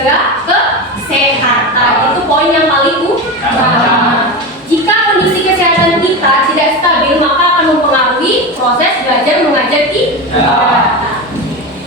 menjaga kesehatan. Itu poin yang paling utama. Jika kondisi kesehatan kita tidak stabil, maka akan mempengaruhi proses belajar mengajar kita.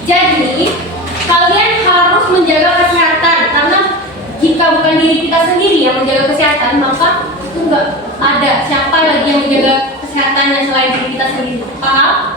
Jadi, kalian harus menjaga kesehatan, karena jika bukan diri kita sendiri yang menjaga kesehatan, maka itu nggak ada siapa lagi yang menjaga kesehatannya selain diri kita sendiri. Paham?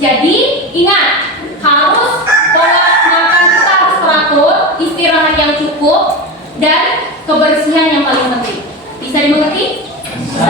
Jadi, ingat, harus pola makan kita harus teratur, istirahat yang cukup, dan kebersihan yang paling penting. Bisa dimengerti? Bisa.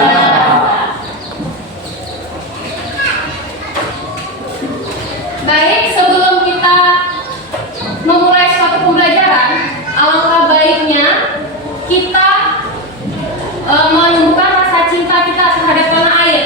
Baik, sebelum kita memulai suatu pembelajaran, alangkah baiknya kita menumbuhkan rasa cinta kita terhadap tanah air.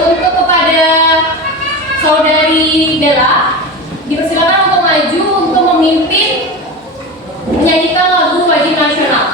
Untuk kepada saudari Bella, dipersilakan untuk maju untuk memimpin menyanyikan lagu wajib nasional.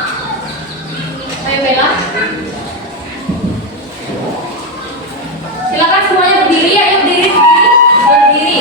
Ayo Bella. Silakan semuanya berdiri, ayo berdiri. Berdiri.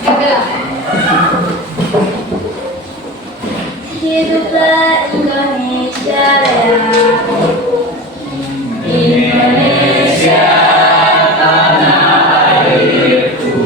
Ayo Bella. Hiduplah Indonesia Raya. Indonesia tanah airku,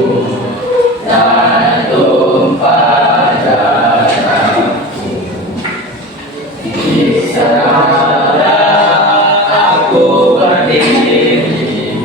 tanah tumpah darahku. Di sana aku berdiri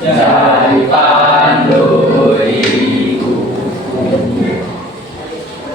jadi pandu ibu.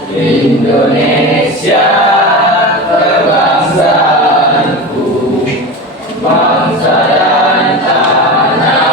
Indonesia kebangsaanku, bangsa dan tanah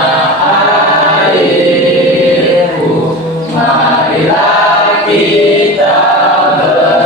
airku. Marilah kita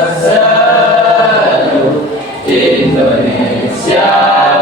berseru, Indonesia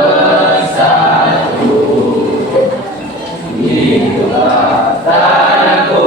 bersatu. Hiduplah tanahku,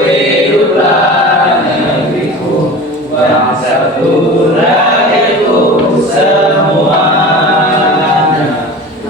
hiduplah negeriku, bersatu rakyatku semuanya.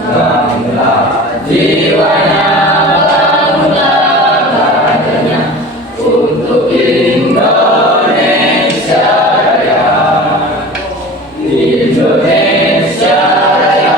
Bangunlah jiwanya, bangunlah badannya untuk Indonesia Raya. Indonesia Raya,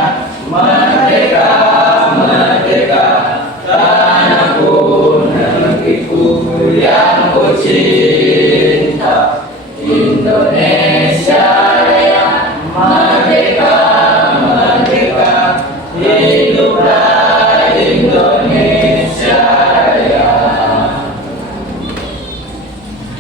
merdeka, merdeka, tanahku, negeriku yang ku cinta. Indonesia Raya, merdeka, merdeka, hiduplah Indonesia Raya.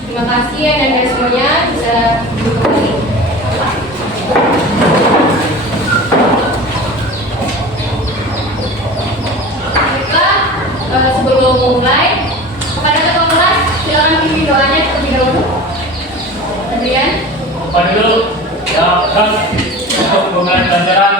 Terima kasih ya dan semuanya bisa kembali. Baiklah, sebelum mulai, kepada ketua kelas silakan pimpin doanya terlebih dahulu. Adrian. Apa dulu? Ya, kan untuk memulai pelajaran.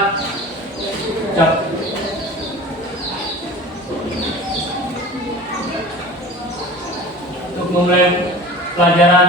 Cak. Untuk memulai pelajaran,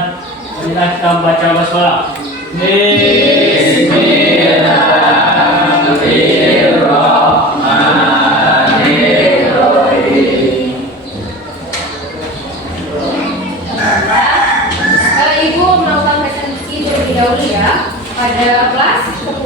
marilah kita membaca basmalah. Bismillahirrahmanirrahim. Ibu melakukan presentasi terlebih dahulu ya pada kelas 10.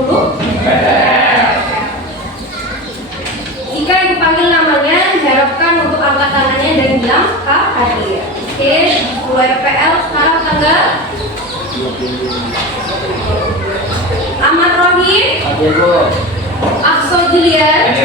Jika ibu panggil namanya, diharapkan untuk angkat tangannya dan bilang Kak Hadir. Oke, URPL sekarang tanggal Ahmad Rohim, Akso Julian,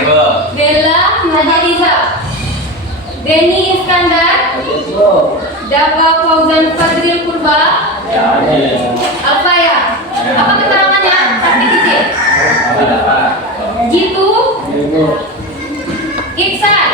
Bella Najariza, Denny Iskandar, Dava Fauzan Fadril Purba, apa ya? Apa keterangannya? Sakti izin. Jitu, Iksan,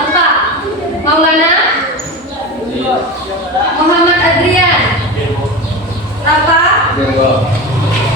apa? Maulana, Muhammad Adrian, Rafa,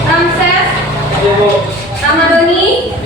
Ramses, Ramadoni,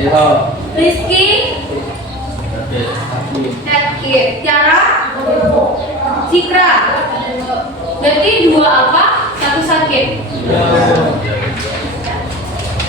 Rizky, Tiara, Cikra. Berarti dua apa? Satu sakit.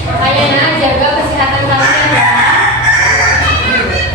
Makanya nak jaga kesehatan kalian ya.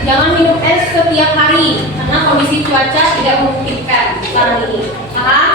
Jangan minum es setiap hari karena karena kondisi cuaca tidak memungkinkan sekarang ini. Paham?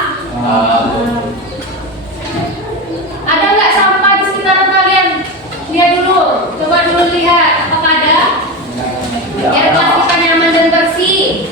Ada nggak sampah di sekitaran kalian? Lihat dulu, coba dulu lihat apakah ada. Biar pastikan nyaman dan bersih.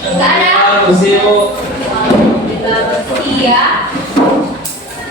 Nggak ada? Bersih, Bu. Alhamdulillah bersih ya.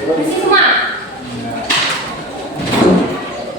Bersih semua.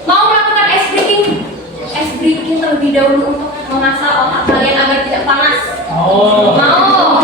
Mau melakukan ice breaking? Ice breaking terlebih dahulu untuk memasak otak kalian agar tidak panas. Mau?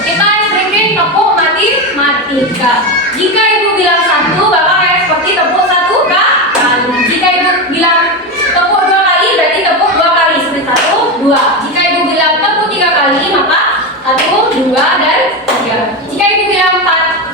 Kita ice breaking, tepuk matikan. Jika ibu bilang 1, bapak kayak seperti tepuk 1 kali. Jika ibu bilang tepuk 2 kali, berarti tepuk 2 kali. Seperti 1, 2. Jika ibu bilang tepuk 3 kali, maka 1, 2, dan 3. Jika ibu bilang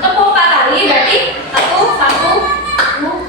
tepuk 4 kali, berarti 1, 1,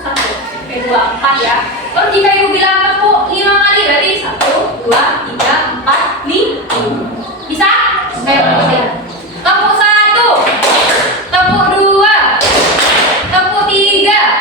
1. Oke, 2, 4 ya. Terus jika ibu bilang tepuk 5 kali, berarti 1, 2, 3, 4, 5. Bisa? Ayo, bisa. Tepuk 1, tepuk 2, tepuk 3,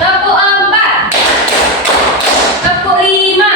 tepuk 4, tepuk 5,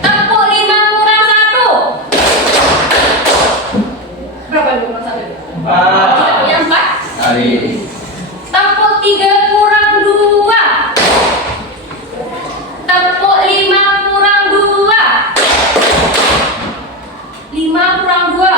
tepuk 5 kurang 1. Berapa dulu kurang 1? Kita punya 4 Kali. Tepuk 3 kurang 2, tepuk 5 kurang 2, 5 kurang 2,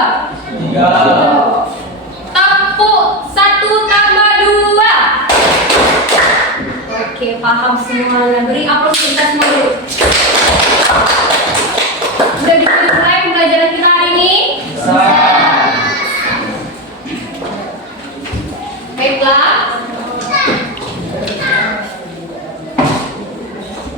3. tepuk 1 tambah 2. Oke, paham semuanya. Beri aplaus kita semua dulu. Sudah bisa dimulai pembelajaran kita hari ini? Baiklah.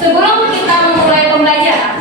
Sebelum kita memulai pembelajaran,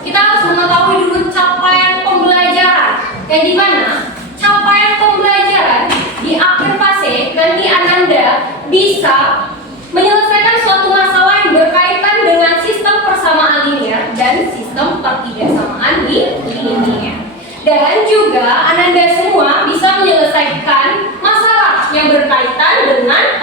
kita harus mengetahui dulu capaian pembelajaran. Yang dimana capaian pembelajaran di akhir fase nanti Ananda bisa menyelesaikan suatu masalah yang berkaitan dengan sistem persamaan linear dan sistem pertidaksamaan linear. Dan juga Ananda semua bisa menyelesaikan masalah yang berkaitan dengan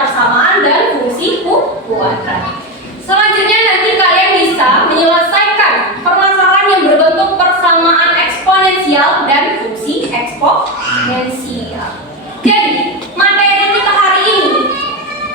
persamaan dan fungsi kuadrat. Selanjutnya nanti kalian bisa menyelesaikan permasalahan yang berbentuk persamaan eksponensial dan fungsi eksponensial. Jadi, materi kita hari ini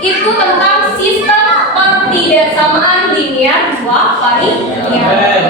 itu tentang sistem pertidaksamaan linear dua variabel.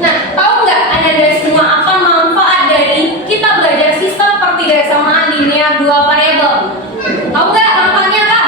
Nah, tahu nggak Anda semua apa manfaat dari kita belajar sistem pertidaksamaan linear dua variabel? Tahu nggak manfaatnya apa?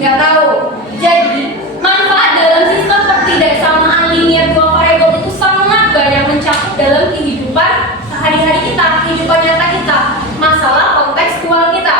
Nggak tahu. Jadi, manfaat dalam sistem pertidaksamaan linear dua variabel itu sangat banyak mencakup dalam kehidupan sehari-hari kita, kehidupan nyata kita, masalah kontekstual kita.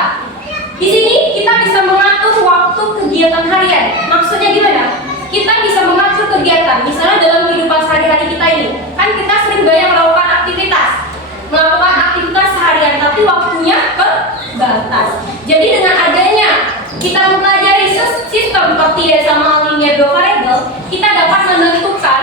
Di sini kita bisa mengatur waktu kegiatan harian. Maksudnya gimana? Kita bisa mengatur kegiatan, misalnya dalam kehidupan sehari-hari kita ini, kan kita sering banyak melakukan aktivitas seharian, tapi waktunya terbatas. Jadi dengan adanya kita mempelajari sistem pertidaksamaan linear dua variabel, kita dapat menentukan,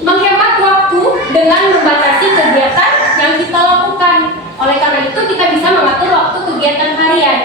menghemat waktu dengan membatasi kegiatan yang kita lakukan. Oleh karena itu kita bisa mengatur waktu kegiatan harian.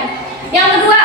Yang kedua,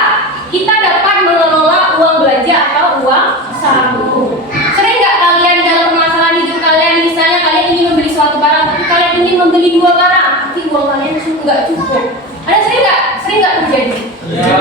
kita dapat mengelola uang belanja atau uang saku. Sering nggak kalian dalam permasalahan hidup kalian, misalnya kalian ingin membeli suatu barang, tapi kalian ingin membeli 2 barang, tapi uang kalian nggak cukup. Ada sering nggak terjadi? Ya.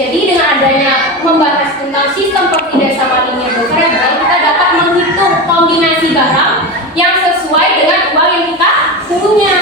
Jadi dengan adanya membahas tentang sistem pertidaksamaan linear dua variabel, kita dapat menghitung kombinasi barang yang sesuai dengan uang yang kita punya.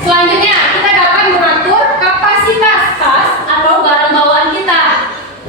Selanjutnya, kita dapat mengatur kapasitas kas atau barang bawaan kita.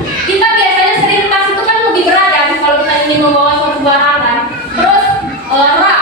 Kita biasanya sering tas itu kan lebih berat kan kalau kita ingin membawa suatu barang kan. Terus rak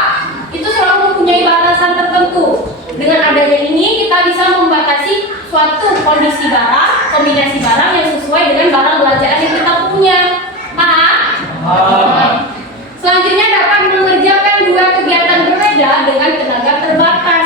itu selalu mempunyai batasan tertentu. Dengan adanya ini kita bisa membatasi suatu kondisi barang, kombinasi barang yang sesuai dengan barang belanjaan yang kita punya. Paham? Selanjutnya dapat mengerjakan 2 kegiatan berbeda dengan tenaga terbatas.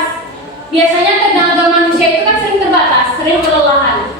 Biasanya tenaga manusia itu kan sering terbatas, sering kelelahan.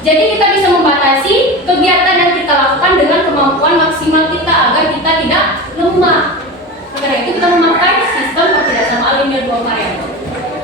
Jadi kita bisa membatasi kegiatan yang kita lakukan dengan kemampuan maksimal kita agar kita tidak lemah. Karena itu kita memakai sistem pertidaksamaan linear dua variabel.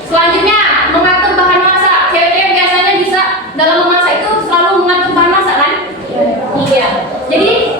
Selanjutnya, mengatur bahan masak. Cewek-cewek biasanya bisa dalam memasak itu selalu mengatur bahan masak kan? Iya. Jadi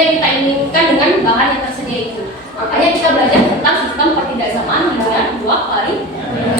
yang kita inginkan dengan bahan yang tersedia itu. Makanya kita belajar tentang sistem pertidaksamaan linear dua variabel.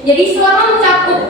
Jadi selama mencakup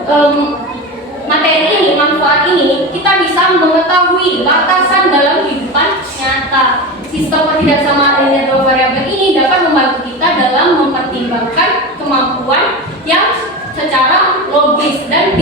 materi ini, manfaat ini, kita bisa mengetahui batasan dalam kehidupan nyata. Sistem pertidaksamaan linear dua variabel ini dapat membantu kita dalam mempertimbangkan kemampuan yang secara logis dan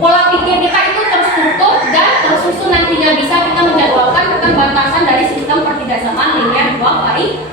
pola pikir kita itu terstruktur dan tersusun, nantinya bisa kita menjadwalkan tentang batasan dari sistem pertidaksamaan linear dua variabel.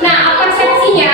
Nah, apa persepsinya?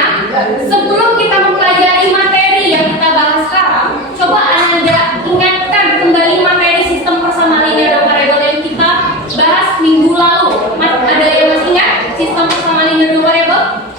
Sebelum kita mempelajari materi yang kita bahas sekarang, coba Anda ingatkan kembali materi sistem persamaan linear dua variabel yang kita bahas minggu lalu. Ada yang masih ingat sistem persamaan linear dua variabel?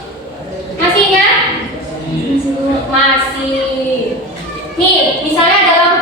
Masih ingat? Masih. Nih, misalnya dalam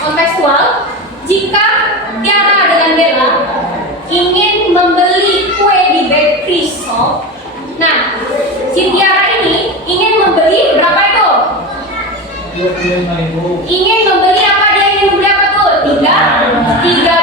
kontekstual, jika Tiara dengan Bella ingin membeli kue di bakery shop, nah, si Tiara ini ingin membeli berapa itu? 25.000. Ingin membeli apa? Dia ingin membeli apa tuh? 3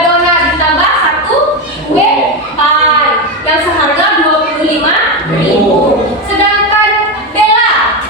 donat ditambah 1 kue pie yang seharga 25.000. Sedangkan Bella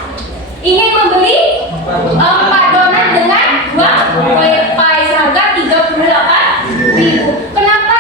ingin membeli 4 donat dengan 2 kue pie seharga 38.000. Kenapa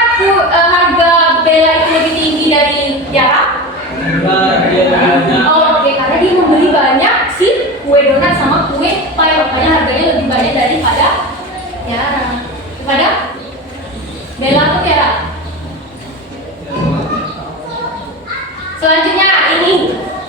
harga Bella itu lebih tinggi dari Tiara? Oke, karena dia membeli banyak si kue donat sama kue pie, makanya harganya lebih banyak daripada Tiara. Daripada Bella atau Tiara? Selanjutnya ini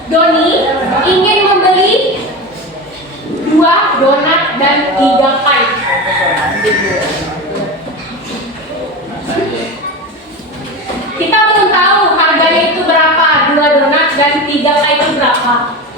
Doni ingin membeli 2 donat dan 3 pie. Kita belum tahu harganya itu berapa, 2 donat dan 3 pie itu berapa.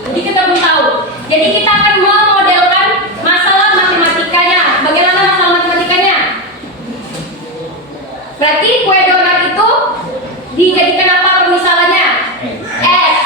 Jadi kita belum tahu. Jadi kita akan memodelkan masalah matematikanya. Bagaimana masalah matematikanya? Berarti kue donat itu dijadikan apa permisalannya? S.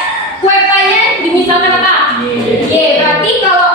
Kue pie-nya dimisalkan apa? Y. Berarti kalau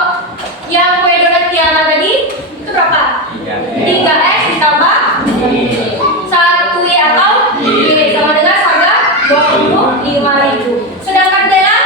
yang kue donat Tiara tadi itu berapa? 3x ditambah 1 Y atau Y sama dengan harga 25.000. Sedangkan Bella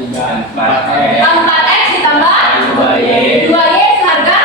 4x ditambah 2Y seharga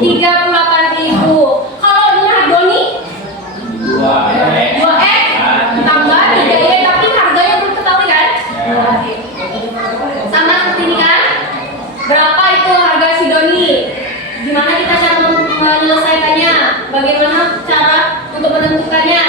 38.000. Kalau dengan Doni 2x ditambah 3Y, tapi harganya belum ketahui kan? Oke. Sama seperti ini kan? Berapa itu harga si Doni? Gimana kita cara menyelesaikannya? Bagaimana cara untuk menentukannya?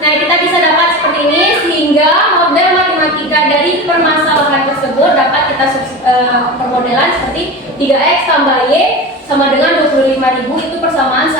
Nah, kita bisa dapat seperti ini sehingga model matematika dari permasalahan tersebut dapat kita permodelan seperti 3x tambah y sama dengan 25.000 itu persamaan 1.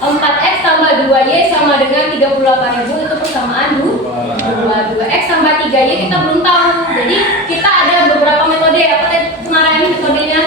4x tambah 2y sama dengan 38.000 itu persamaan 2. 2x tambah 3y kita belum tahu. Jadi kita ada beberapa metode. Apa kemarin metodenya?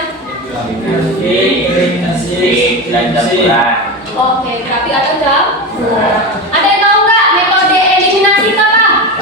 Oke, tapi atau campuran. Ada yang tahu nggak metode eliminasi apa?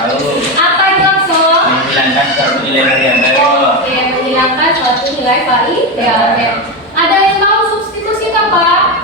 Apa itu maksud? Menghilangkan suatu nilai variabel. Oke, menghilangkan suatu nilai variabel. Ada yang tahu substitusi apa?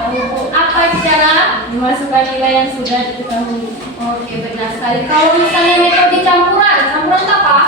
Apa cara memasukkan nilai yang sudah diketahui? Oke, benar sekali. Kalau misalnya metode campuran itu apa?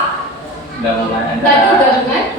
Gabungan antara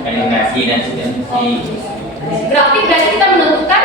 eliminasi dan substitusi. Grafik berarti kita menentukan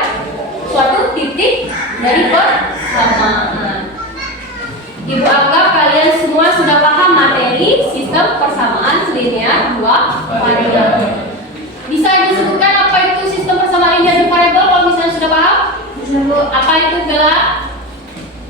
suatu titik dari persamaan. Ibu anggap kalian semua sudah paham materi sistem persamaan linear dua variabel. Bisa disebutkan apa itu sistem persamaan linear dua variabel kalau misalnya sudah paham? Bisa Bu. Apa itu Bella?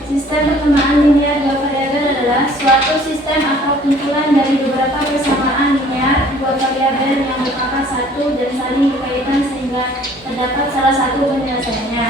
Sistem persamaan linear dua variabel adalah suatu sistem atau kumpulan dari beberapa persamaan linear dua variabel yang merupakan satu dan saling berkaitan sehingga terdapat salah satu penyelesaiannya.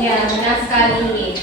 Ya, benar sekali.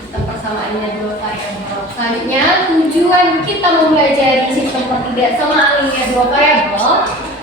Sistem persamaan linear dua variabel. Selanjutnya, tujuan kita mempelajari sistem pertidaksamaan linear dua variabel,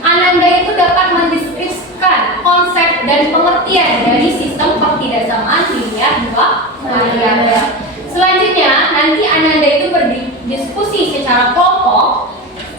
Ananda itu dapat mendeskripsikan konsep dan pengertian dari sistem pertidaksamaan linear dua variabel. Selanjutnya, nanti Ananda itu berdiskusi secara kelompok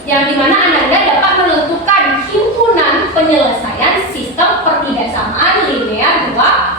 yang dimana Ananda dapat menentukan himpunan penyelesaian sistem pertidaksamaan linear dua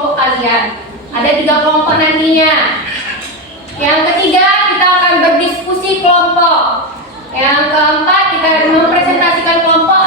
kelompok kalian. Ada 3 kelompok nantinya. Yang ketiga, kita akan berdiskusi kelompok. Yang keempat, kita mempresentasikan kelompok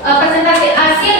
presentasi hasil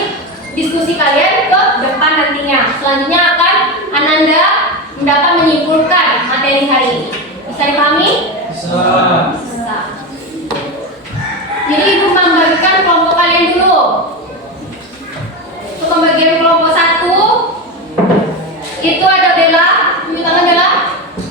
diskusi kalian ke depan nantinya. Selanjutnya akan Ananda mendapat menyimpulkan materi hari ini. Bisa dipahami? Bisa. Jadi ibu membagikan kelompok kalian dulu. Untuk pembagian kelompok 1 itu ada Bella, tunjuk tangan Bella.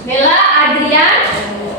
Bella, Adrian,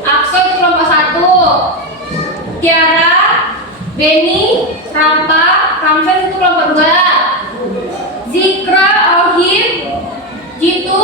Akso itu kelompok 1. Tiara, Benny, Rampa, Ramses itu kelompok 2. Zikra, Ohim, Jitu,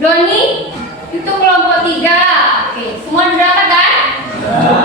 Doni itu kelompok 3. Oke, semua terdata kan?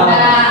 Nah,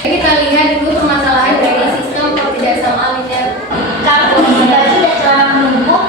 kita lihat dulu permasalahan dari sistem ketidaksamaan linear. Kalau baju dan celana menumpuk,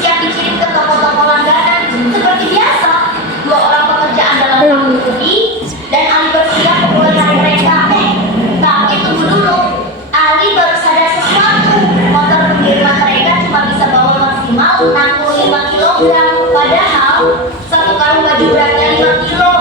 siap dikirim ke toko-toko langganan. Seperti biasa, 2 orang pekerjaan dalam mengikuti dan Ali bersiap memulai hari mereka. Tapi tunggu dulu, Ali baru sadar sesuatu. Motor pengiriman mereka cuma bisa bawa maksimal 65 kg. Padahal 1 karung baju beratnya 5 kilo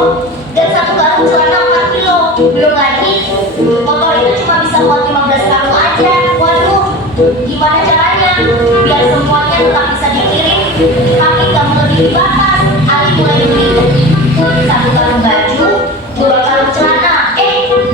dan 1 karung celana 4 kilo. Belum lagi, motor itu cuma bisa muat 15 karung aja. Waduh, gimana caranya biar semuanya tetap bisa dikirim tapi gak melebihi batas? Ali mulai berpikir, 1 karung baju, 2 karung celana,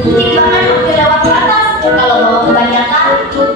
timbangan hampir lewat batas. Kalau bawa kebanyakan,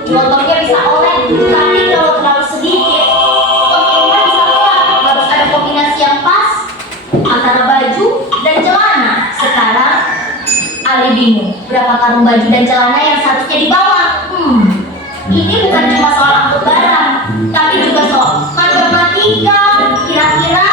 motornya bisa oleng. Tapi kalau terlalu sedikit, pengiriman bisa telat. Harus ada kombinasi yang pas antara baju dan celana. Sekarang Ali bingung berapa karung baju dan celana yang seharusnya dibawa. Ini bukan cuma soal angkut barang, tapi juga soal matematika. Kira-kira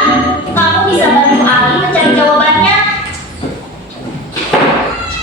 kamu bisa bantu Ali mencari jawabannya?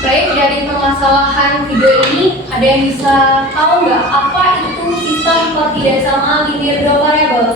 Baik, dari permasalahan video ini ada yang bisa tahu nggak apa itu sistem ketidaksamaan linear 2 variabel?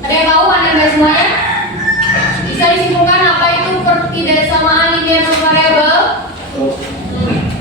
Ada yang tahu Anda semuanya? Bisa disimpulkan apa itu ketidaksamaan linear 2 variabel?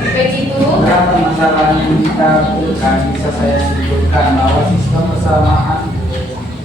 Baik itu. Permasalahan yang kita berikan bisa saya sebutkan bahwa sistem persamaan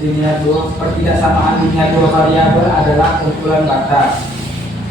linear 2 ketidaksamaan linear 2 variabel adalah kumpulan batas.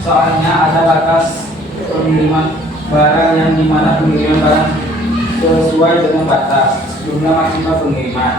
Soalnya ada batas pengiriman barang yang dimana pengiriman barang sesuai dengan batas jumlah maksimal pengiriman.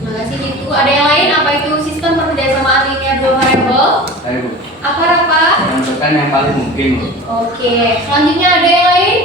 Terima kasih itu. Ada yang lain apa itu sistem ketidaksamaan linear 2 variabel? Ayo, Apa apa? menentukan yang paling mungkin. Oke, selanjutnya ada yang lain?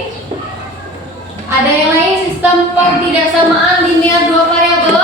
Ada yang lain sistem ketidaksamaan linear 2 variabel?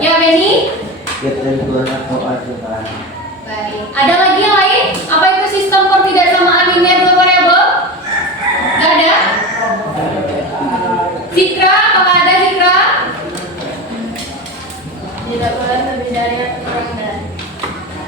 Ya, Benny? Baik. Ada lagi yang lain? Apa itu sistem ketidaksamaan linear 2 variabel? Gak ada? Zikra, apakah ada Zikra? Tidak boleh lebih dari yang kurang dari.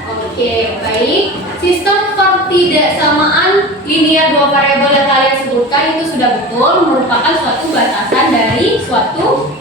Oke, baik. Sistem ketidaksamaan linear 2 variabel yang kalian sebutkan itu sudah betul merupakan suatu batasan dari suatu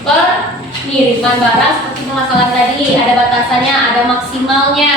pengiriman barang seperti permasalahan tadi. Ada batasannya, ada maksimalnya.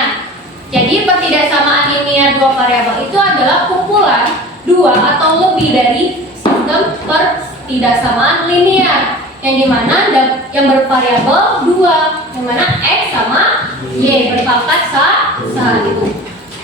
Jadi ketidaksamaan linear 2 variabel itu adalah kumpulan 2 atau lebih dari sistem ketidaksamaan linear yang dimana yang bervariabel 2, yang mana X sama Y berpangkat satu.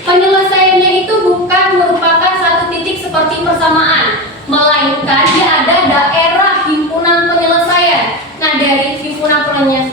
Penyelesaiannya itu bukan merupakan satu titik seperti persamaan, melainkan dia ada daerah himpunan penyelesaian. Nah, dari himpunan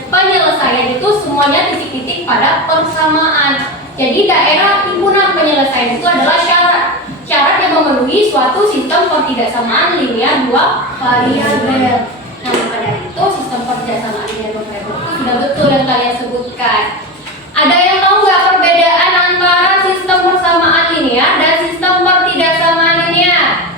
penyelesaian itu semuanya titik-titik pada persamaan. Jadi daerah himpunan penyelesaian itu adalah syarat yang memenuhi suatu sistem ketidaksamaan linear 2 variabel. Nah, maka dari itu sistem ketidaksamaan linear 2 variabel itu sudah betul yang kalian sebutkan. Ada yang tahu nggak perbedaan antara sistem persamaan linear dan sistem ketidaksamaan linear?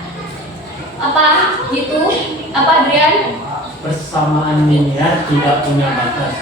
Apa gitu? Apa Adrian? Persamaan linear tidak punya batas,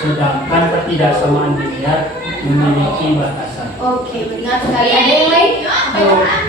sedangkan ketidaksamaan linear memiliki batasan. Oke, benar sekali. Ada yang lain?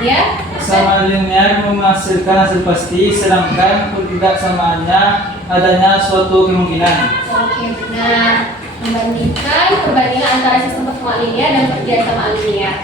Ya? Persamaan linear menghasilkan hasil pasti, sedangkan ketidaksamaannya adanya suatu kemungkinan. Oke, benar. Perbandingan antara sistem persamaan linear dan ketidaksamaan linear.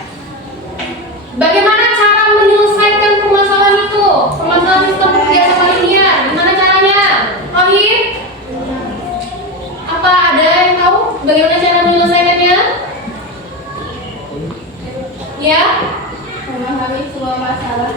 Bagaimana cara menyelesaikan permasalahan itu? Permasalahan sistem ketidaksamaan linear. Gimana caranya? Rohim? Apa ada yang tahu bagaimana cara menyelesaikannya? Ya? Memahami sebuah masalah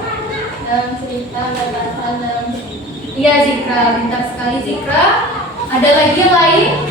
dalam cerita batasan dalam Iya Zikra, pintar sekali Zikra. Ada lagi yang lain?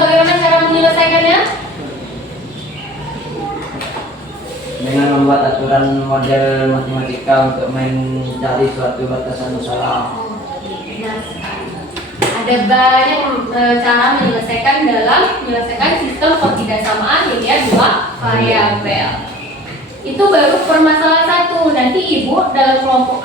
Bagaimana cara menyelesaikannya? Dengan membuat aturan model matematika untuk mencari suatu batasan masalah. Benar sekali. Ada banyak cara menyelesaikan sistem ketidaksamaan linear dua variabel. Itu baru permasalahan satu. Nanti ibu dalam kelompok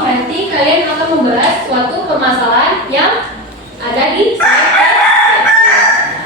nanti kalian akan membahas suatu permasalahan yang ada di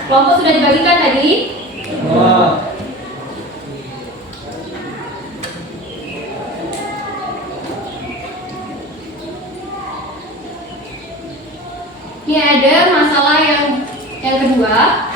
kelompok. Sudah dibagikan tadi? Ini ada masalah yang kedua.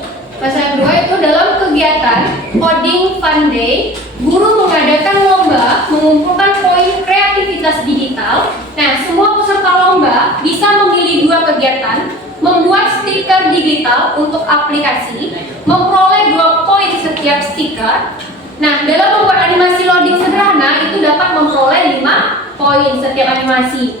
Masalah kedua itu dalam kegiatan Coding Fun Day, guru mengadakan lomba mengumpulkan poin kreativitas digital. Nah, semua peserta lomba bisa memilih dua kegiatan: membuat stiker digital untuk aplikasi, memperoleh 2 poin setiap stiker. Nah, dalam membuat animasi loading sederhana itu dapat memperoleh 5 poin setiap animasi.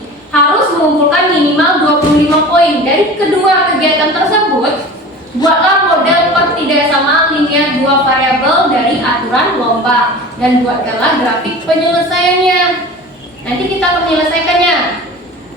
Harus mengumpulkan minimal 25 poin. Dari kedua kegiatan tersebut, buatlah model ketidaksamaan linear dua variabel dari aturan lomba dan buatkanlah grafik penyelesaiannya. Nanti kita akan menyelesaikannya.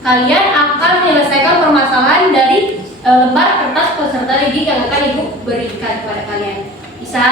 Kalian akan menyelesaikan permasalahan dari lembar kertas peserta didik yang akan ibu berikan kepada kalian. Bisa?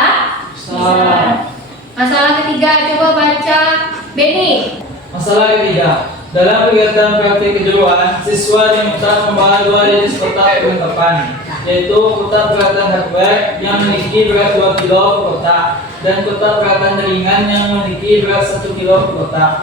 Bisa. Masalah ketiga, coba baca Benny. Masalah ketiga, dalam kegiatan praktik kejuruan, siswa diminta membawa 2 jenis kotak perlengkapan, yaitu kotak peralatan hardware yang memiliki berat 2 kg per kotak dan kotak peralatan ringan yang memiliki berat 1 kg per kotak.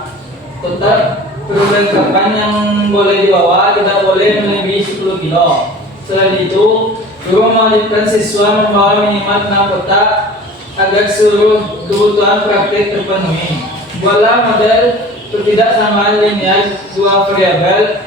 Kotak perlengkapan yang boleh dibawa tidak boleh melebihi 10 kg. Selain itu, guru mewajibkan siswa membawa minimal 6 kotak agar seluruh kebutuhan praktik terpenuhi. Buatlah model ketidaksamaan linear dua variabel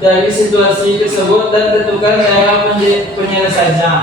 dari situasi tersebut dan tentukan cara penyelesaiannya.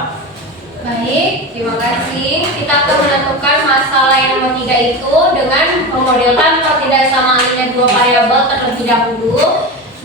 Baik, terima kasih. Kita akan menentukan masalah yang nomor 3 itu dengan memodelkan ketidaksamaan linear dua variabel terlebih dahulu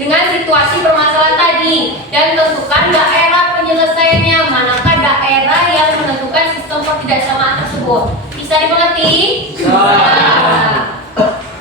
dengan situasi permasalahan tadi dan tentukan daerah penyelesaiannya, manakah daerah yang menentukan sistem ketidaksamaan tersebut. Bisa dimengerti? Bisa.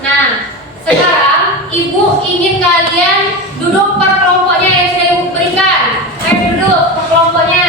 Nah, sekarang ibu ingin kalian duduk per kelompoknya yang sudah ibu berikan. Ayo duduk per kelompoknya.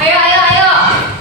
Ayo.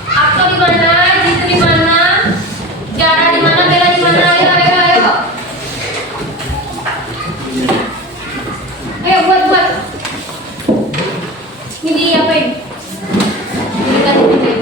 Aku di mana? Jitu di mana? Jara di mana? Bella di mana? Ayo. Ayo buat. Ini diapain? Berikan.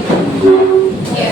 Ya.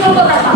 Kelompok berapa?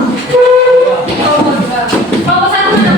Kelompok 2. Kelompok 1 mana?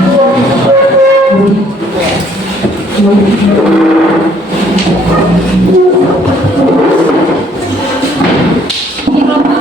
Ini kelompok.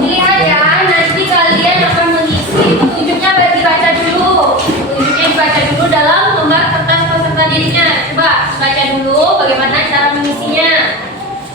Lihat ya, nanti kalian akan mengisi petunjuknya. Dibaca dulu. Petunjuknya dibaca dulu dalam lembar kertas peserta didiknya. Coba baca dulu bagaimana cara mengisinya.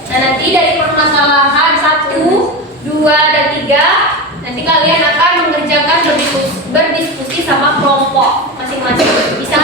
Nah, nanti dari permasalahan 1, 2, dan 3 nanti kalian akan mengerjakan berdiskusi sama kelompok masing-masing. Bisa?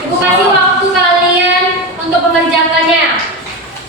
Ibu kasih waktu kalian untuk mengerjakannya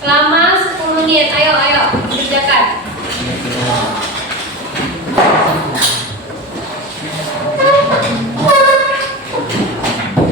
selama 10 menit. Ayo kerjakan.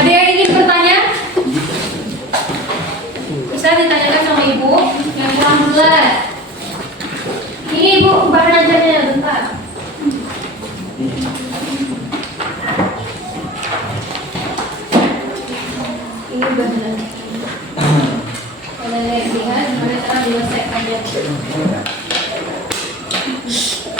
Ada yang ingin bertanya? Bisa ditanyakan sama ibu yang kurang jelas. Ini ibu bahan ajarnya bentar.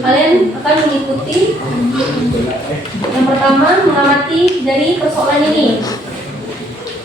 Kalian akan mengikuti yang pertama, mengamati dari persoalan ini.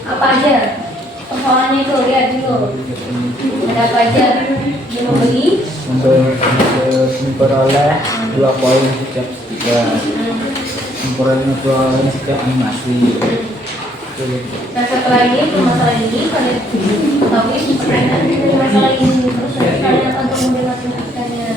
Apa aja persoalannya itu, lihat dulu. Ada apa aja? Dia membeli. Memperoleh 2 poin setiap 3. Memperoleh 2 poin setiap animasi. Nah setelah ini, masalah ini kalian ketahui pertanyaan dari masalah ini. Terus kalian akan kemudian matematikanya.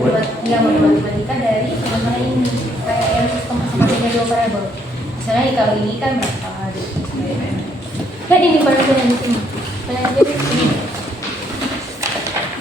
Buat yang matematika dari masalah ini. Kayak yang sistem matematika 2 variabel. Misalnya kalau ini kan berapa? Lihat ini perhatian di sini. Kalian aja di sini.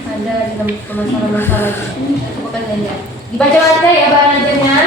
Ada di dalam masalah-masalah ini. Coba kalian lihat. Dibaca-baca ya bahan ajarnya.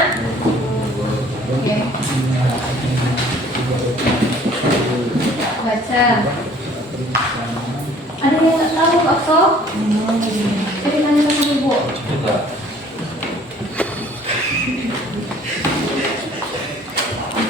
Oke. Baca. Ada yang nggak tahu Kak Sof? Jadi tanya sama Ibu.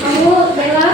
Kamu Bella?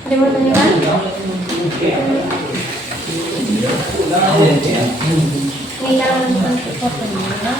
Ada yang mau tanyakan? Ini cara menentukan fotonya.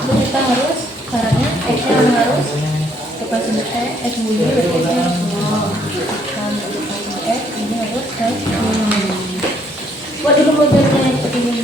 Kita harus caranya X-nya harus bukan sumber X bunyi berarti harus nol. X ini harus X. Buat dulu modelnya seperti ini.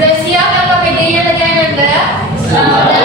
Udah siap yang KPD-nya tadi Anda? Sudah.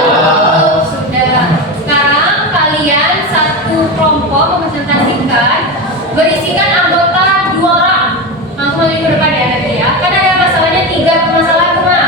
Sekarang kalian satu kelompok mempresentasikan berisikan anggota 2 orang. Langsung maju ke depan ya nanti ya. Karena ada masalahnya 3 permasalahan rumah.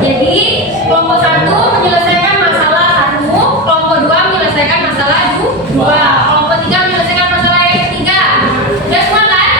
Jadi kelompok 1 menyelesaikan masalah 1, kelompok 2 menyelesaikan masalah 2, kelompok 3 menyelesaikan masalah yang ketiga. Sudah semua kan?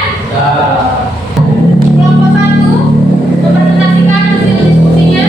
Kelompok 1 mempresentasikan hasil diskusinya.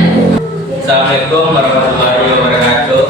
Assalamualaikum warahmatullahi wabarakatuh.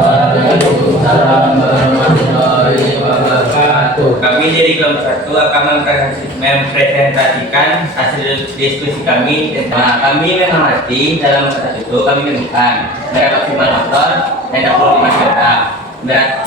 Waalaikumsalam warahmatullahi wabarakatuh. Kami dari kelompok 1 akan mempresentasikan hasil diskusi kami. Kami mengamati dalam kertas itu kami menemukan berat maksimal motor 65 kg, berat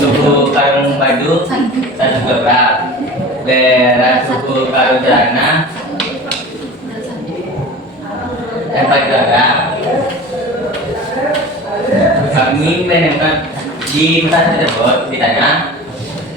suhu karung baju 1 kg, berat suhu karung celana 4 kg. Kami menemukan di masa tersebut ditanya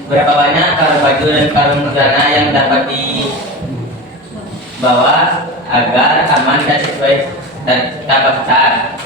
berapa banyak karung baju dan karung celana yang dapat dibawa agar aman dan sesuai kapasitas.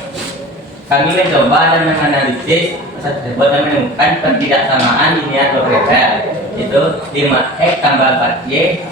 Kami mencoba dan menganalisis masa tersebut dan menemukan ketidaksamaan linear berbeda, itu 5x tambah 4y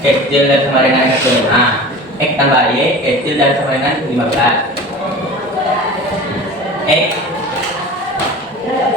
kecil dan sama dengan 5, x tambah y kecil dan sama dengan 15, x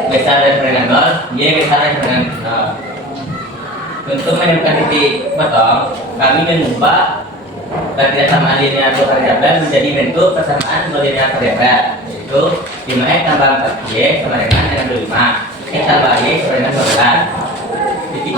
besar dan sama dengan 0, y besar dan sama dengan 0. Untuk menemukan titik potong, kami mengubah ketidaksamaan linear dua variabel menjadi bentuk persamaan dua linear variabel, yaitu 5x tambah 4y sama dengan 65, x tambah y sama dengan 12. Titik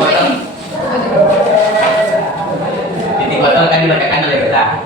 potong akan dibacakan oleh Bella.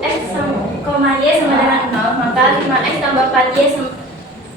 X sama Y sama dengan 0, maka 5x tambah 4y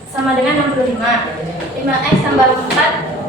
sama dengan 65. 5x tambah 4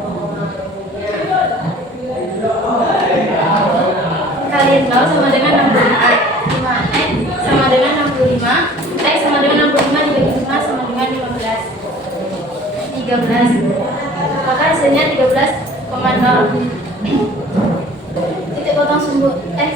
kali 0 sama dengan 65. 5x sama dengan 65. X sama dengan 65 dibagi 5 sama dengan 15. 13. Maka hasilnya 13,0. Titik potong sumbu X,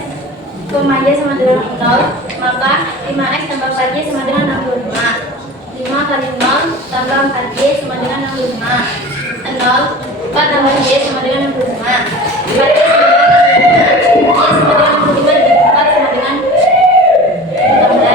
Y sama dengan 0, maka 5x tambah 4y sama dengan 65. 5 kali 0 tambah 4y sama dengan 65. 4 tambah y sama dengan 65. 4y sama dengan 65. Y sama dengan 65 dibagi 4 sama dengan 15. Maka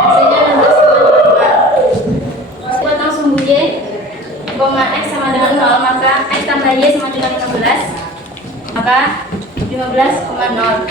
hasilnya 16,5. Potong sumbu y, x sama dengan 0, maka x tambah y sama dengan 15, maka 15,0.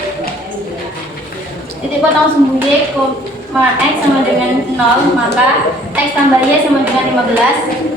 Titik potong sumbu y, x sama dengan 0, maka x tambah y sama dengan 15,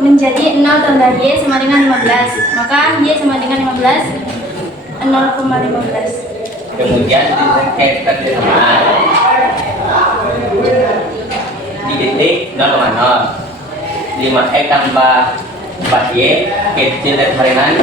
menjadi 0 tambah Y sama dengan 15. Maka Y sama dengan 15, 0,15. Kemudian dikaitkan kesamaan di titik 0,0. 5x tambah 4y kecil dari saringan 5.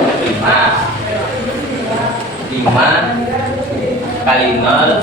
5 kali 0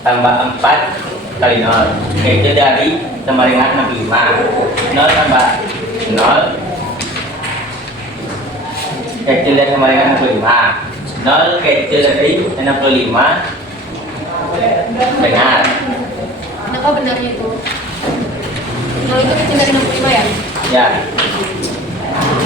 tambah 4 kali 0 kecil dari samaringan 65. 0 tambah 0 kecil dari samaringan 65. 0 kecil dari 65 benar. Kenapa benarnya itu? 0 itu kecil dari 65 ya? Ya.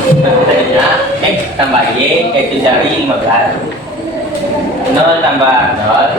Selanjutnya x tambah y kecil dari 15. 0 tambah 0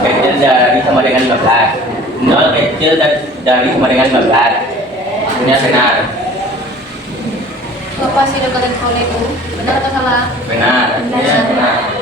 kecil dari sama dengan 15. 0 kecil dari sama dengan 15. Ini benar. Apa sih dekatan oleh itu? Benar atau salah? Benar. Ya, benar.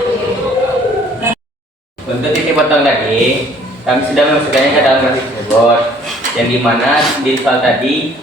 Untuk titik potong tadi, kami sudah memasukkannya ke dalam grafik tersebut, yang dimana di soal tadi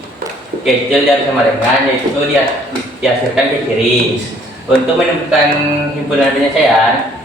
kecil dari sama dengan yaitu dihasilkan ke kiri. Untuk menemukan himpunan penyelesaian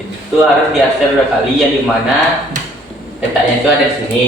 itu harus dihasil 2 kali, yang dimana letaknya itu ada di sini.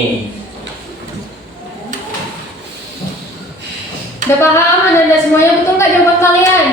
Udah paham? Anda semuanya betul nggak jawaban kalian?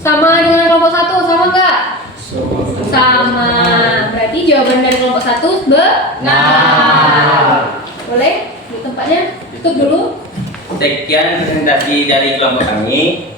Sama dengan kelompok 1, sama nggak? Sama. Berarti jawaban dari kelompok 1 benar. Boleh? Di tempatnya tutup dulu. Sekian presentasi dari kelompok kami.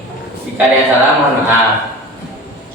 Jika ada yang salah, mohon maaf.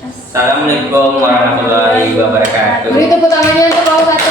Assalamualaikum warahmatullahi wabarakatuh. Beri tepuk tangannya untuk kelompok 1.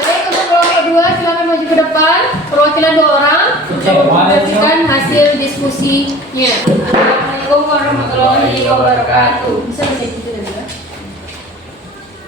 Baik, untuk kelompok 2 silakan maju ke depan. Perwakilan 2 orang untuk mempresentasikan hasil diskusinya. Assalamualaikum warahmatullahi wabarakatuh. Bisa baca gitu ya?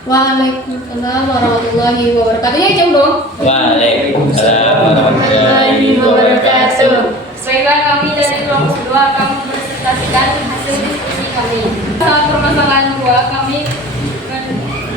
Waalaikumsalam warahmatullahi wabarakatuh. Ya, jam dong. Waalaikumsalam warahmatullahi wabarakatuh. Baiklah, kami dari kelompok 2 akan mempresentasikan hasil diskusi kami. Saat permasalahan 2, kami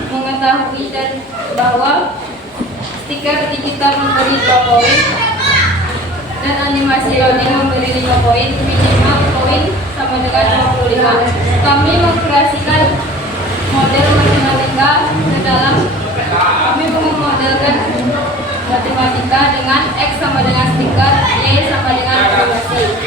mengetahui dan bahwa stiker digital memberi 2 poin dan animasi loading memberi 5 poin, minimal poin sama dengan 25. Kami mengkreasikan model matematika ke dalam kami memodelkan matematika dengan X sama dengan stiker, Y sama dengan animasi.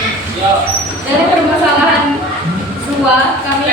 Dari permasalahan 2, kami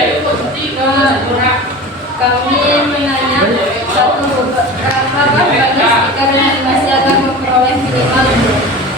menanya satu berapa banyak stiker dan animasi agar memperoleh minimal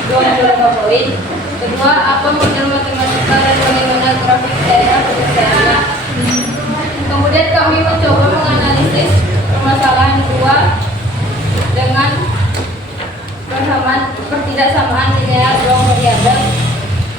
25 poin. Kedua, apa model matematika dan bagaimana grafik daerah penyelesaiannya. Kemudian kami mencoba menganalisis permasalahan 2 dengan pertidaksamaan linear 2 variabel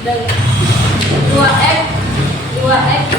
dan 2x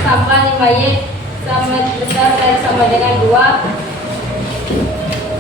tambah 5y sama besar dari sama dengan 2,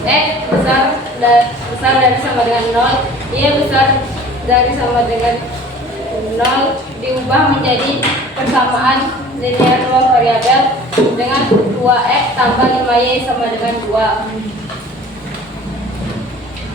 x besar dari sama dengan 0, y besar dari sama dengan 0 diubah menjadi persamaan linear 2 variabel dengan 2x tambah 5y sama dengan 2.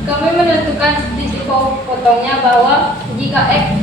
Kami menentukan titik potongnya bahwa jika x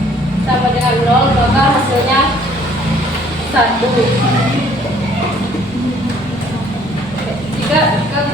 sama dengan 0 maka hasilnya 1.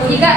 Jika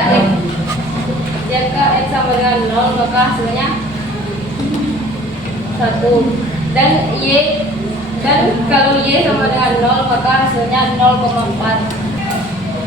x sama dengan 0 maka hasilnya 1. Dan kalau y sama dengan 0 maka hasilnya 0,4.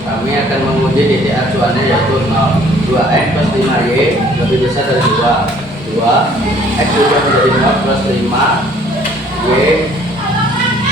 Kami akan menguji titik acuannya yaitu 0. 2x plus 5y lebih besar dari 2. 2x juga menjadi 0 plus 5 y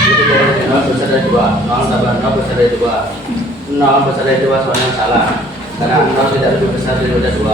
itu dari 0 besar dari 2. 0 tambah 0 besar dari 2. 0 besar dari 2 soalnya salah karena 0 tidak lebih besar daripada 2.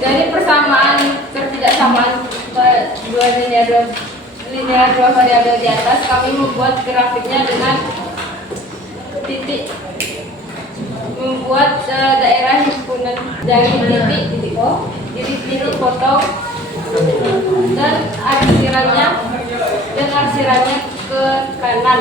Dari persamaan ketidaksamaan dua linear 2 variabel di atas, kami membuat grafiknya dengan titik, membuat daerah himpunan dari titik potong dan arsirannya ke kanan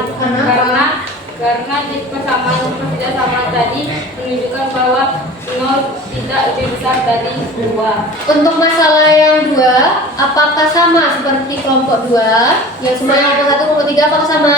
karena di persamaan ketidaksamaan tadi menunjukkan bahwa 0 tidak lebih besar dari 2. Untuk masalah yang 2, apakah sama seperti kelompok 2? Yang semuanya kelompok 1, kelompok 3 apakah sama?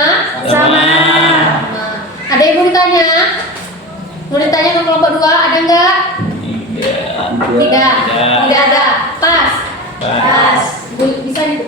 Sama. Nah, ada yang mau ditanya? Mau ditanya ke kelompok 2, ada enggak? Tidak. Tidak ada. Pas. Pas. Bisa gitu.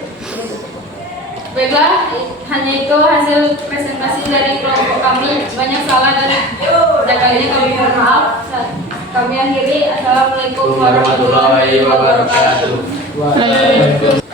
Baiklah, hanya itu hasil presentasi dari kelompok kami. Banyak salah dan kali kami mohon maaf. Kami akhiri. Assalamualaikum warahmatullahi wabarakatuh.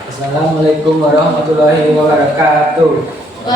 Assalamualaikum warahmatullahi wabarakatuh.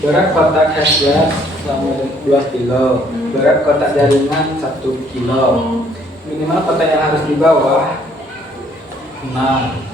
Berat kotak S12 sama 2 kilo. Berat kotak jaringan 1 kilo. Minimal kotak yang harus dibawa 6.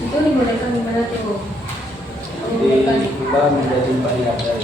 Itu dimulaikan gimana tuh? Diubah menjadi variabel.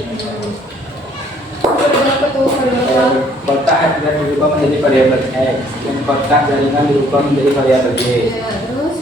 Berapa tuh variabel? Kotak S12 dirubah menjadi variabel X dan kotak jaringan dirubah menjadi variabel Y. Ya, terus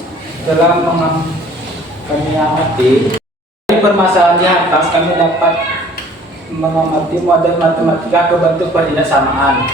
Setelah kami amati dari permasalahan di atas, kami dapat mengamati model matematika kebentuk pertidaksamaan,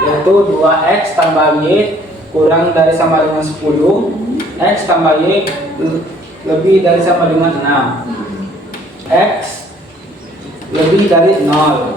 yaitu 2x tambah y kurang dari sama dengan 10, x tambah y lebih dari sama dengan 6, x lebih dari 0,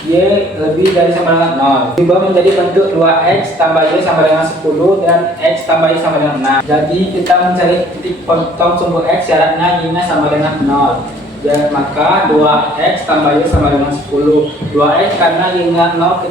y lebih dari sama dengan 0. Diubah menjadi bentuk 2x tambah y sama dengan 10 dan x tambah y sama dengan 6. Jadi kita mencari titik potong sumbu x, syaratnya y nya sama dengan 0. Ya, maka 2x tambah y sama dengan 10. 2x karena y nya 0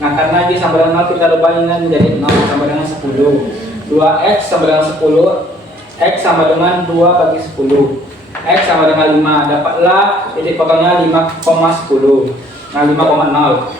karena y sama dengan 0 kita rubah y nya menjadi 0 sama dengan 10. 2x sama dengan 10, x sama dengan 2 bagi 10, x sama dengan 5. Dapatlah titik potongnya 5,10. Nah, 5,0.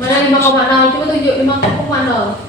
mana 5,0? Coba tunjuk 5,0.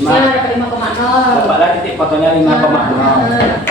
Ya, dapat 5,0. Dapatlah titik potongnya 5,0.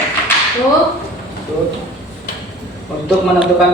Tuh, Untuk menentukan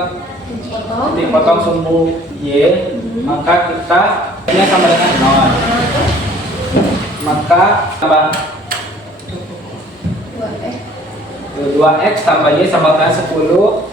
potong. titik potong sumbu y, maka kita ini sama dengan 0. Maka tambah 2x tambah y sama dengan 10.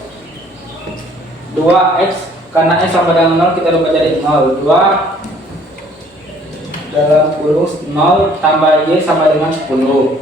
2x karena x sama dengan 0 kita rubah jadi 0. 2 dalam kurung 0 tambah y sama dengan 10. 2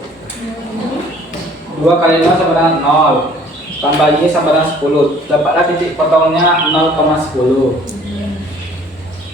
kali 0 sama dengan 0 tambah y sama dengan 10. Dapatlah titik potongnya 0,10.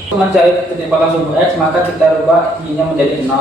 Untuk mencari titik potong sumbu x, maka kita rubah y nya menjadi 0.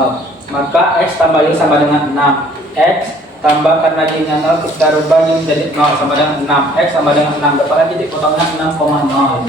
Maka x tambah y sama dengan 6. X tambah karena y nya 0 kita rubah y menjadi 0 sama dengan 6. X sama dengan 6. Dapatlah titik potongnya 6,0.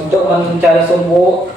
Untuk mencari sumbu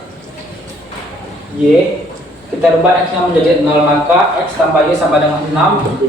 y, kita rubah x nya menjadi 0, maka x tambah y sama dengan 6.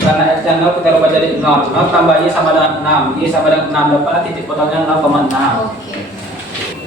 Karena x nya 0 kita rubah jadi 0. 0 tambah y sama dengan 6. Y sama dengan 6. Dapatlah titik potongnya 0,6.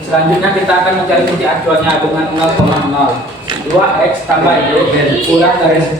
Selanjutnya kita akan mencari titik acuannya dengan 0,0. 2x tambah y kurang dari 10.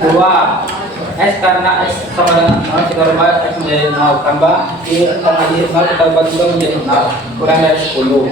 2x karena x sama dengan 0 kita rubah x menjadi 0 tambah y tambah y 0 kita rubah juga menjadi 0 kurang dari 10. 0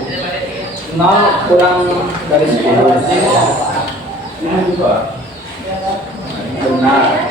kurang dari 10 ini juga benar.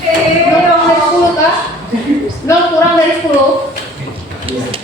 0 kurang dari 10 kah? 0 kurang dari 10?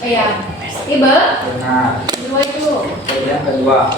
Iya. Iba? Benar. Kedua itu. Yang kedua,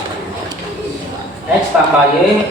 x tambah y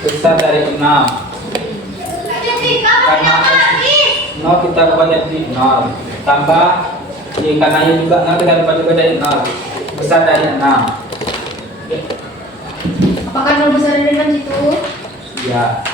besar dari 6. Karena x 0 kita rubah jadi 0 tambah y karena y juga 0 kita rubah juga jadi 0 besar dari 6. Apakah 0 besar dari 6 itu? Ya,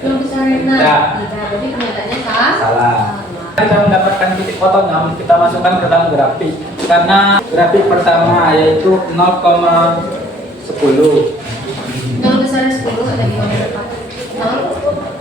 0 besar dari 6? Tidak. Tidak, berarti pernyataannya sah? salah. Kita mendapatkan titik potongnya, kita masukkan ke dalam grafik. Karena grafik pertama yaitu 0,10. 0 besar dari 10 ada di mana berapa? 0.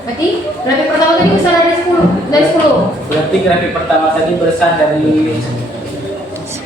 Berarti grafik pertama tadi besar dari 10? Dari 10? Berarti grafik pertama tadi besar dari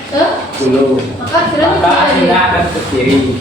10. Maka sudah Maka hasilnya akan ke kiri.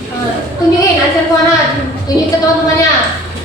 tunjukin hasil ke mana? Tunjuk ke teman-temannya.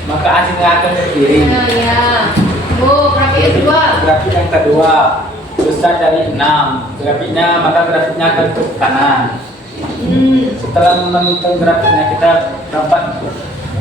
Maka hasilnya akan ke kiri. Ya, ya. Oh, grafik yang kedua. Grafik yang kedua besar dari 6. Grafiknya maka grafiknya akan ke kanan. Setelah menentukan grafiknya kita dapat.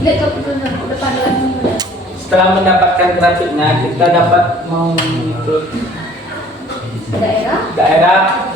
Lihat ke depan lagi. Setelah mendapatkan grafiknya kita dapat mengikut daerah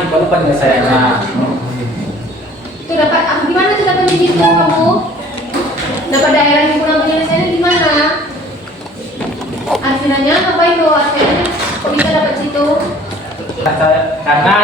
himpunan penyelesaiannya. Itu dapat gimana tuh dapat di situ kamu? Dapat daerah himpunan penyelesaiannya di mana? Arsirannya ngapain tuh arsirannya? Kok bisa dapat situ? Karena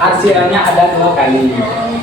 arsirannya ada 2 kali.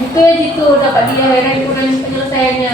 Itu ya situ dapat di daerah himpunan penyelesaiannya.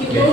Gitu.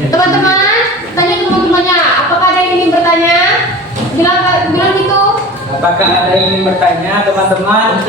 Teman-teman, tanya ke teman-temannya, apakah ada yang ingin bertanya? Bilang gitu. Apakah ada yang ingin bertanya, teman-teman?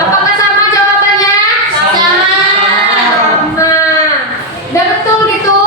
Apakah sama jawabannya? Sama. Udah betul gitu?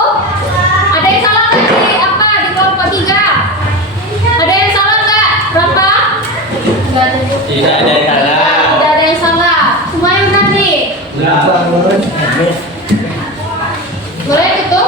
Ada yang salah nggak di apa di kelompok 3? Ada yang salah nggak? Berapa? Nggak ada. Tidak ada yang salah. Tidak ada yang salah. Semua yang benar nih. Boleh gitu?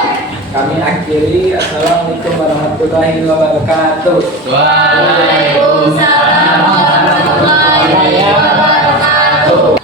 Kami akhiri. Assalamualaikum warahmatullahi wabarakatuh. Waalaikumsalam warahmatullahi wabarakatuh.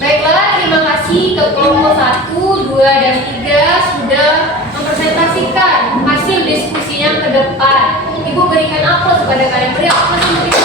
Baiklah, terima kasih ke kelompok 1, 2, dan 3 sudah mempresentasikan hasil diskusinya ke depan. Ibu berikan aplaus kepada kalian. Beri aplaus untuk ibu.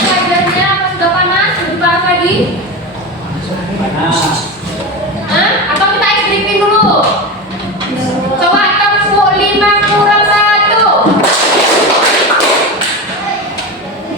Pelajarannya sudah panas? Lebih panas lagi? Hah? Atau kita es briefing dulu? Coba tepuk 5 kurang 1.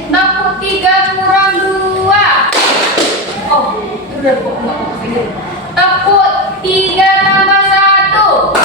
Tepuk 3 kurang 2. Oh, itu udah tepuk 4. Tepuk 3 tambah 1.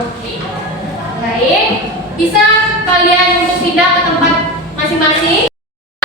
Oke. Baik. Bisa kalian untuk pindah ke tempat masing-masing?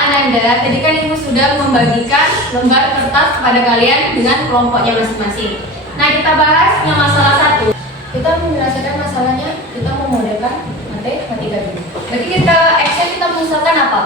Ananda, tadi kan ibu sudah membagikan lembar kertas kepada kalian dengan kelompoknya masing-masing. Nah, kita bahas yang masalah 1. Kita menyelesaikan masalahnya, kita memodelkan matematika dulu. Berarti kita action kita misalkan apa?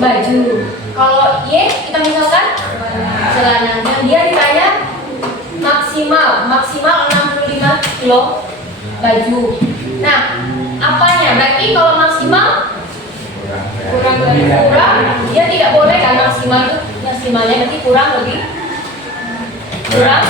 Baju. Kalau Y kita misalkan celana. Dan dia ditanya maksimal 65 kilo baju. Nah, apanya? Berarti kalau maksimal kurang dia tidak boleh kan maksimalnya berarti kurang lebih kurang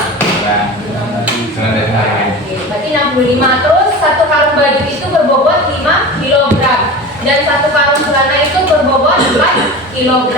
berarti 65. Terus 1 karung baju itu berbobot 5 kg dan 1 karung celana itu berbobot 4 kg.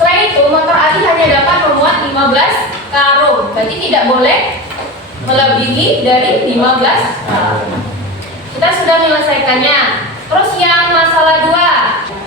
Selain itu motor Ali hanya dapat memuat 15 karung, berarti tidak boleh melebihi dari 15 karung. Kita sudah menyelesaikannya. Terus yang masalah 2.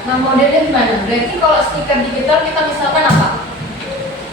Nah, modelnya gimana? Berarti kalau stiker digital kita misalkan apa?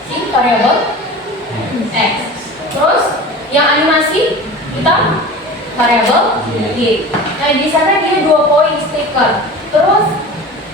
Si variabel X. Terus yang animasi kita variabel Y. Nah, di sana dia 2 poin stiker. Terus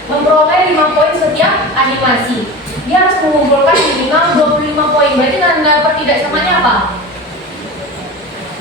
memperoleh 5 poin setiap animasi. Dia harus mengumpulkan minimal 25 poin. Berarti tanda tidak samanya apa?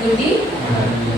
Lebih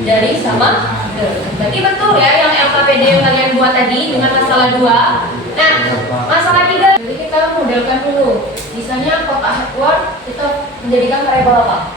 dari sama. Berarti betul ya yang LKPD yang kalian buat tadi dengan masalah 2. Nah, masalah 3. Jadi kita modelkan dulu. Misalnya kotak hardware kita menjadikan variabel apa?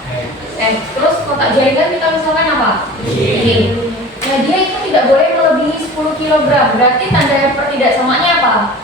Terus kotak jaringan kita misalkan apa? Ini. Nah, dia itu tidak boleh melebihi 10 kg. Berarti tanda ketidaksamanya apa?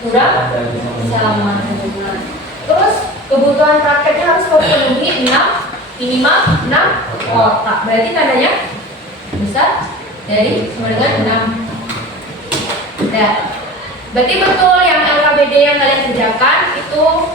Kurang sama. Terus kebutuhan prakteknya harus terpenuhi 6 kotak. Berarti tandanya besar dari sama dengan 6. Nah, berarti betul yang LKPD yang kalian kerjakan itu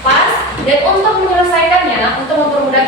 pas. Dan untuk menyelesaikannya, untuk mempermudah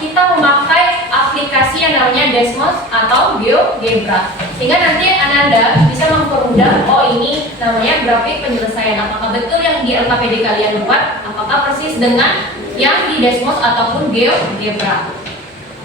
kita memakai aplikasi yang namanya Desmos atau GeoGebra. Sehingga nanti Ananda bisa mempermudah, oh ini namanya grafik penyelesaian. Apakah betul yang di LKPD kalian buat? Apakah persis dengan yang di Desmos ataupun GeoGebra?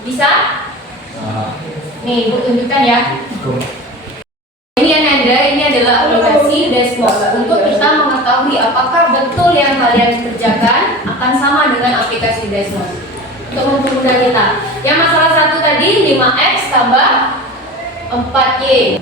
Bisa? Nih, Ibu tunjukkan ya. Ini Ananda, ini adalah aplikasi Desmos untuk kita mengetahui apakah betul yang kalian kerjakan akan sama dengan aplikasi Desmos. Untuk mempermudah kita. Yang masalah 1 tadi 5X tambah 4Y.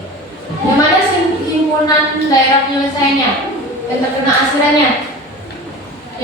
Yang mana himpunan daerah penyelesaiannya? Yang terkena asirannya?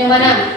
Yang mana?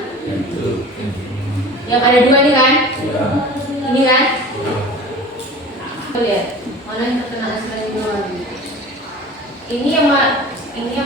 Yang ada 2 nih kan? Ini kan? Lihat, mana yang terkena asirannya 2? Ini yang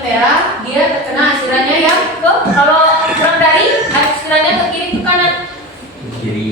merah, dia terkena asirannya yang ke, kalau kurang dari asirannya ke kiri ke kanan?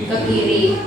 Ke kiri.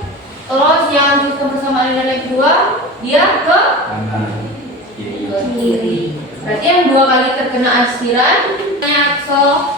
Terus yang sistem persamaan nilai kedua, dia ke kiri. Berarti yang 2 kali terkena asiran, so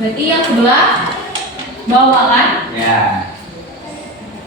berarti yang sebelah bawah kan? Ya.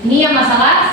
Ini yang masalah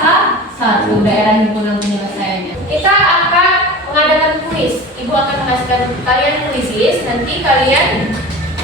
satu daerah himpunan penyelesaiannya. Kita akan mengadakan kuis. Ibu akan menghasilkan kalian kuisis. Nanti kalian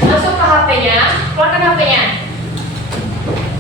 masuk ke HP-nya, keluarkan HP-nya.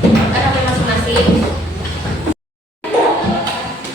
Keluarkan HP masing-masing.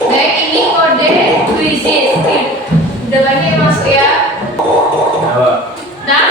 Baik, ini kode kuisis. Udah banyak yang masuk ya. Nah.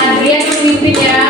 Adrian memimpin ya.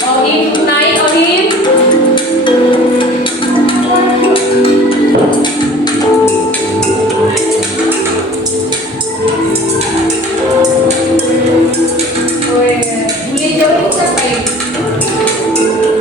Olim naik, Olim. Boleh jauh siapa ya?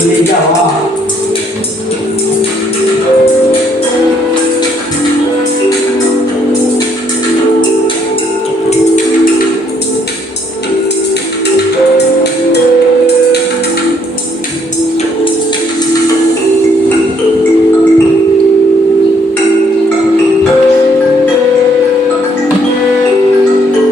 Boleh jawab.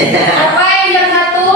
Apa yang satu?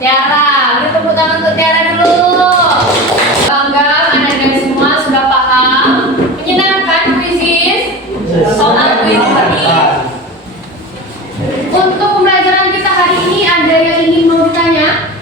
Tiara. Beri tepuk tangan untuk Tiara dulu. Bangga, anak-anak semua sudah paham. Menyenangkan kuisis. Soal kuis tadi. Untuk pembelajaran kita hari ini ada yang ingin mau bertanya?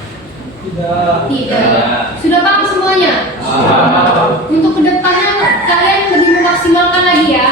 Tidak. Sudah paham semuanya? Untuk kedepannya kalian lebih memaksimalkan lagi ya.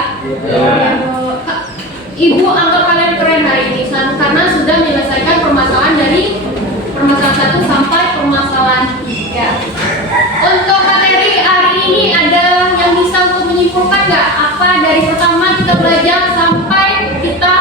Ibu anggap kalian keren hari ini karena sudah menyelesaikan permasalahan dari permasalahan 1 sampai permasalahan 3. Untuk materi hari ini ada yang bisa untuk menyimpulkan nggak apa dari pertama kita belajar sampai kita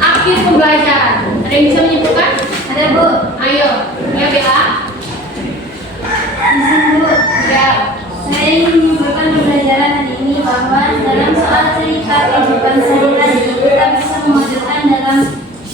akhir pembelajaran? Ada yang bisa menyimpulkan? Ada Bu. Ayo, ya Bella. Izin Bu. Ya. Saya ingin menyimpulkan pembelajaran hari ini bahwa dalam soal cerita kehidupan sehari-hari kita bisa mewujudkan dalam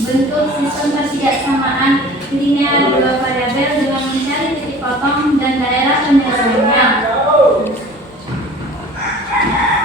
bentuk sistem ketidaksamaan linear 2 variabel dengan mencari titik potong dan daerah penyelesaiannya.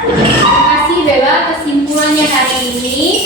Terima kasih Bella. Kesimpulannya hari ini,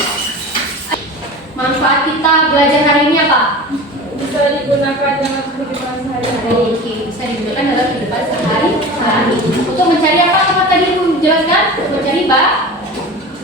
manfaat kita belajar hari ini apa? Bisa digunakan dalam kehidupan sehari-hari. Oke, bisa digunakan dalam kehidupan sehari-hari. Untuk mencari apa tadi aku jelaskan? Mencari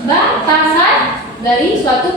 batasan dari suatu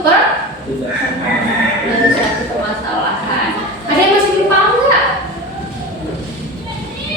permasalahan. Ada yang masih belum paham nggak?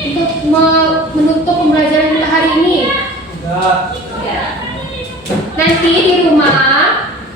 Untuk menutup pembelajaran kita hari ini. Ya. Nanti di rumah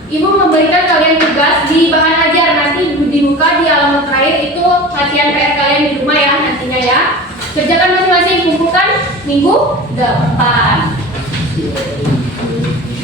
Ibu memberikan kalian tugas di bahan ajar, nanti dibuka di halaman terakhir itu latihan PR kalian di rumah ya nantinya ya. Kerjakan masing-masing, kumpulkan minggu depan.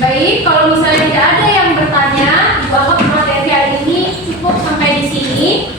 Baik, kalau misalnya tidak ada yang bertanya, Ibu anggap materi hari ini cukup sampai di sini.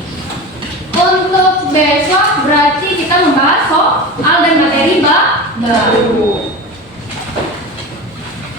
Untuk besok berarti kita membahas soal dan materi baru.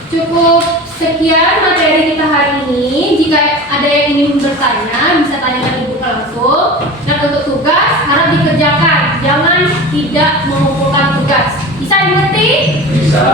Cukup sekian materi kita hari ini. Jika ada yang ingin bertanya, bisa tanyakan Ibu langsung. Dan untuk tugas harap dikerjakan, jangan tidak mengumpulkan tugas. Bisa dimengerti? Bisa.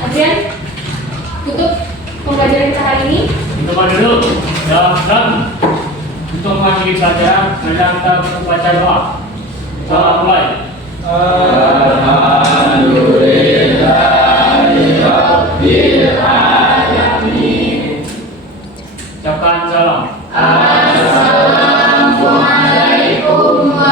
Adrian, tutup pembelajaran kita hari ini. Coba dulu. Dan untuk mengakhiri pelajaran, kalian kita membaca doa. Kita mulai. Alhamdulillah.